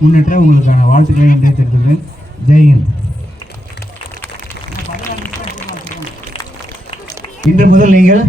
முன்னேற்ற உங்களுக்கான வாழ்த்துக்களை இன்றைய தெரிவித்துள்ளேன். ஜெய்ஹிந்த். இன்று முதல் நீங்கள்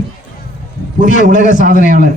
புதிய உலக சாதனையாளர்.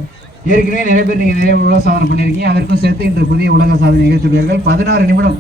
ஏற்கனவே நிறைய பேர் நீங்கள் நிறைய உலக சாதனை பண்ணியிருக்கீங்க. அதற்கும் சேர்த்து இன்று புதிய உலக சாதனை நிகழ்த்துள்ளீர்கள். 16 நிமிடம்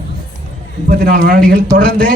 34 வினாடிகள் தொடர்ந்து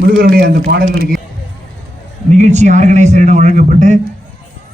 முருகருடைய அந்த பாடல்களுக்கு நிகழ்ச்சி ஆர்கனைசரிடம் வழங்கப்பட்டு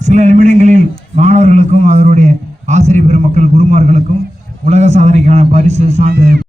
சில நிமிடங்களில் மாணவர்களுக்கும் அவருடைய ஆசிரியர் பெருமக்கள் குருமார்களுக்கும் உலக சாதனைக்கான பரிசு சான்றிதழ்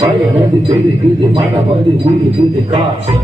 பயனது பெருகுது மனமது உருகுது காற்று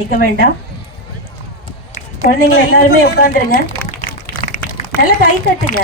நிக்க வேண்டாம். குழந்தைங்களை எல்லாருமே உட்கார்ந்துருங்க. நல்லா கை தட்டுங்க.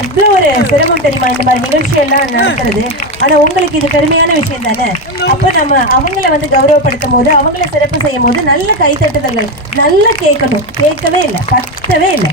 எவ்வளவு ஒரு சிரமம் தெரியுமா இந்த மாதிரி நிகழ்ச்சி எல்லாம் நடத்துறது. ஆனா உங்களுக்கு இது பெருமையான விஷயம் தானே. அப்ப நம்ம அவங்கள வந்து கௌரவப்படுத்தும் போது, அவங்கள சிறப்பு செய்யும் போது நல்ல கை தட்டுதல்கள் நல்லா கேட்கணும். கேட்கவே இல்லை, பத்தவே இல்லை.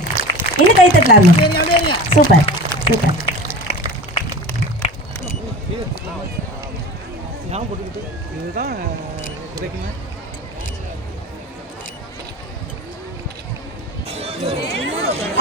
இன்னும் கை தட்டலாமா? Super super.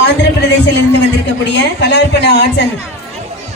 ஆந்திர பிரதேசத்திலிருந்து வந்திருக்கக்கூடிய கலார்பண ஆர்ட்ஸ் அண்ட்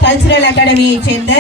கல்ச்சுரல் அகாடமியை சேர்ந்த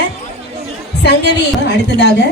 சங்கவி. அடுத்ததாக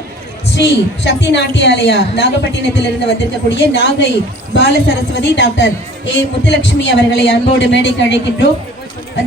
ஸ்ரீ சக்தி நாட்டியாலயா நாகப்பட்டினத்திலிருந்து வந்திருக்கக்கூடிய நாகை பால சரஸ்வதி டாக்டர் ஏ முத்துலட்சுமி அவர்களை அன்போடு மேடைக்கு அழைக்கின்றோம்.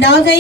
நாகை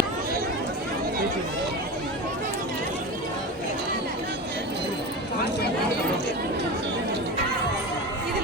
இது